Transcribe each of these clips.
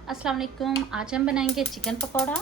अस्सलाम वालेकुम। आज हम बनाएंगे चिकन पकौड़ा।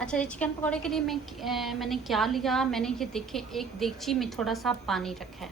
अच्छा, ये चिकन पकौड़े के लिए मैंने क्या लिया, मैंने ये देखे एक देगची में थोड़ा सा पानी रखा है।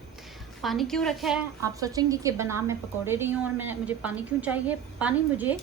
पानी क्यों रखा है? आप सोचेंगे कि बना मैं पकौड़े रही हूँ और मुझे पानी क्यों चाहिए। पानी मुझे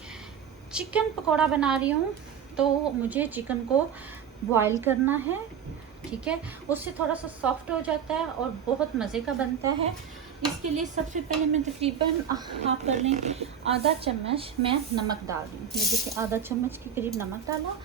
चिकन पकौड़ा बना रही हूँ तो मुझे चिकन को बॉईल करना है, ठीक है। उससे थोड़ा सा सॉफ्ट हो जाता है और बहुत मज़े का बनता है। इसके लिए सबसे पहले मैं तकरीबन आप कर लें आधा चम्मच मैं नमक डाल दूँ। ये देखिए आधा चम्मच के करीब नमक डाला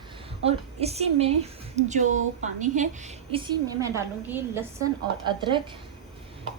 और इसी में जो पानी है इसी में मैं डालूँगी लहसुन और अदरक,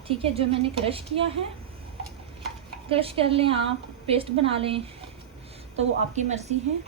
ठीक है, जो मैंने क्रश किया है। क्रश कर लें, आप पेस्ट बना लें तो वो आपकी मर्ज़ी है।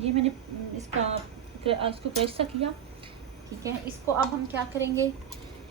ये मैंने इसको क्रश सा किया, ठीक है। इसको अब हम क्या करेंगे,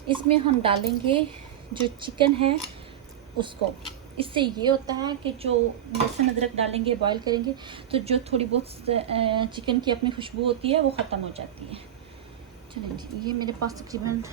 इसमें हम डालेंगे जो चिकन है उसको। इससे ये होता है कि जो लहसुन अदरक डालेंगे, बॉईल करेंगे तो जो थोड़ी बहुत चिकन की अपनी खुशबू होती है वो ख़त्म हो जाती है। चलें जी, ये मेरे पास तकरीबन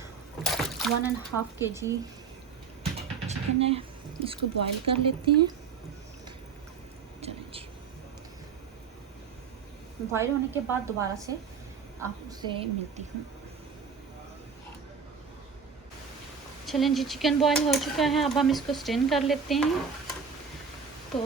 1.5 kg चिकन है, इसको बॉईल कर लेते हैं। चलें जी, बॉईल होने के बाद दोबारा से आपसे मिलती हूँ। चलें जी, चिकन बॉईल हो चुका है, अब हम इसको स्ट्रेन कर लेते हैं। तो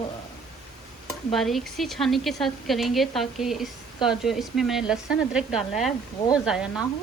बारीक सी छानी के साथ करेंगे ताकि इसका जो इसमें मैंने लहसुन अदरक डाला है वो ज़ाया ना हो,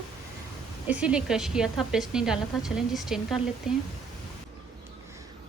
इसीलिए क्रश किया था, पेस्ट नहीं डाला था। चलें जी, स्ट्रेन कर लेते हैं।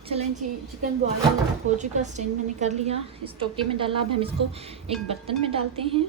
चलें जी, चिकन बॉईल हो चुका, स्ट्रेन मैंने कर लिया, इस टोकरी में डाला। अब हम इसको एक बर्तन में डालते हैं,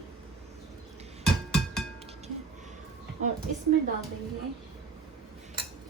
ठीक है। और इसमें डाल देंगे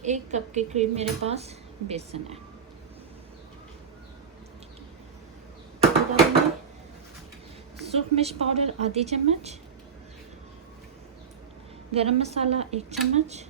1 कप के करीब मेरे पास बेसन है। डालेंगे सूरख मिर्च पाउडर आधी चम्मच, गरम मसाला 1 चम्मच,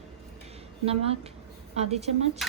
नमक आधी चम्मच,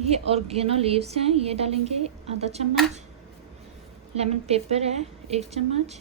ये ऑर्गेनो लीव्स हैं ये डालेंगे आधा चम्मच, लेमन पेपर है 1 चम्मच,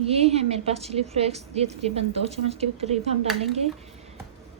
ये है मेरे पास चिली फ्लेक्स, ये तकरीबन 2 चम्मच के करीब हम डालेंगे।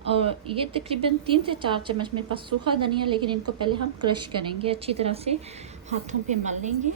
और ये तकरीबन 3 से 4 चम्मच मेरे पास सूखा धनिया, लेकिन इनको पहले हम क्रश करेंगे, अच्छी तरह से हाथों पे मल लेंगे।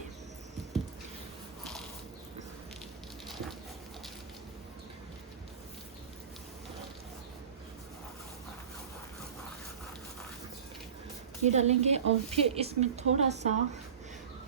ये डालेंगे और फिर इसमें थोड़ा सा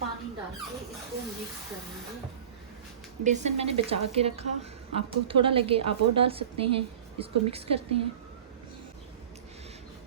पानी डाल के इसको मिक्स करेंगे। बेसन मैंने बचा के रखा, आपको थोड़ा लगे आप और डाल सकते हैं। इसको मिक्स करते हैं।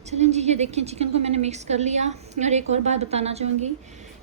चलें जी, ये देखें चिकन को मैंने मिक्स कर लिया। और एक और बात बताना चाहूँगी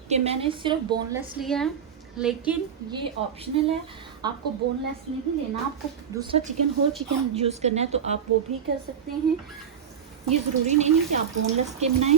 कि मैंने सिर्फ बोनलेस लिया है, लेकिन ये ऑप्शनल है, आपको बोनलेस नहीं लेना, आपको दूसरा चिकन यूज़ करना है तो आप वो भी कर सकते हैं। ये ज़रूरी नहीं है कि आप बोनलेस के बनाएं।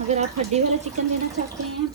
अगर आप हड्डी वाला चिकन लेना चाहते हैं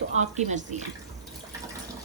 तो आपकी मर्ज़ी है।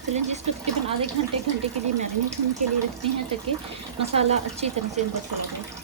चलें जी, इसको तकरीबन आधे घंटे के लिए मैरिनेट होने के लिए रखते हैं ताकि मसाला अच्छी तरह से अंदर से रहे।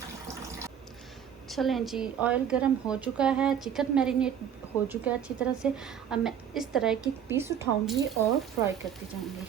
चलें जी, ऑयल गरम हो चुका है, चिकन मैरिनेट हो चुका है अच्छी तरह से। अब मैं इस तरह की पीस उठाऊंगी और फ्राई करती जाऊंगी।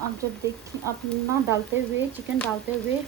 आप जब देखें, आप ना डालते हुए चिकन डालते हुए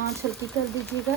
आँच हल्की कर दीजिएगा,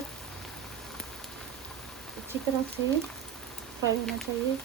अच्छी तरह से फ्राई होना चाहिए।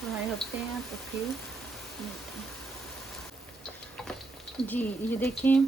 फ्राई होते हैं तो फिर मिलते हैं जी। ये देखें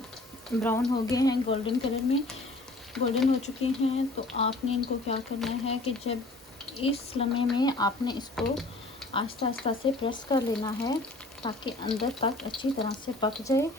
ब्राउन हो गए हैं, गोल्डन कलर में गोल्डन हो चुके हैं। तो आपने इनको क्या करना है कि जब इस लम्हे में आपने इसको आहिस्ता आहिस्ता से प्रेस कर लेना है ताकि अंदर तक अच्छी तरह से पक जाए।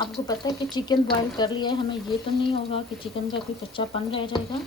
आपको पता है कि चिकन बॉईल कर लिया है, हमें ये तो नहीं होगा कि चिकन का कोई कच्चापन रह जाएगा।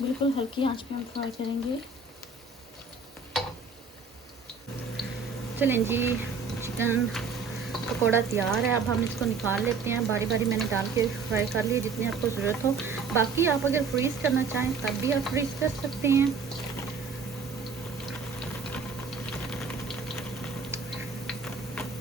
बिल्कुल हल्की आंच पे हम फ्राई करेंगे। चलें जी, चिकन पकौड़ा तैयार है। अब हम इसको निकाल लेते हैं। बारी बारी मैंने डाल के फ्राई कर लिए जितनी आपको ज़रूरत हो। बाकी आप अगर फ्रीज़ करना चाहें तब भी आप फ्रीज़ कर सकते हैं।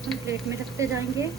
हम प्लेट में रखते जाएंगे।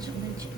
चलें जी,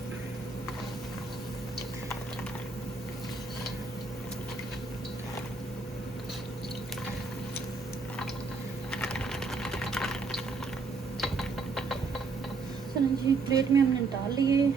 चलें जी, प्लेट में हमने डाल लिए।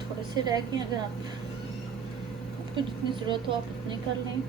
थोड़े से रह गए, अगर आपको जितनी ज़रूरत हो आप उतने कर लें।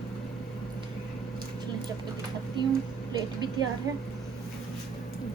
चलिए जब आपको दिखाती हूँ, प्लेट भी तैयार है।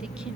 देखिए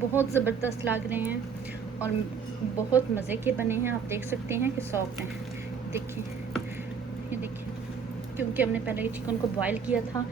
बहुत ज़बरदस्त लग रहे हैं और बहुत मज़े के बने हैं। आप देख सकते हैं कि सॉफ्ट हैं। देखिए, ये देखिए, क्योंकि हमने पहले चिकन को बॉईल किया था।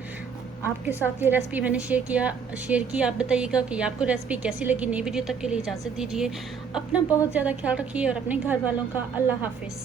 आपके साथ ये रेसिपी मैंने शेयर की। आप बताइएगा कि आपको रेसिपी कैसी लगी। नई वीडियो तक के लिए इजाज़त दीजिए। अपना बहुत ज़्यादा ख्याल रखिए और अपने घर वालों का। अल्लाह हाफिज़।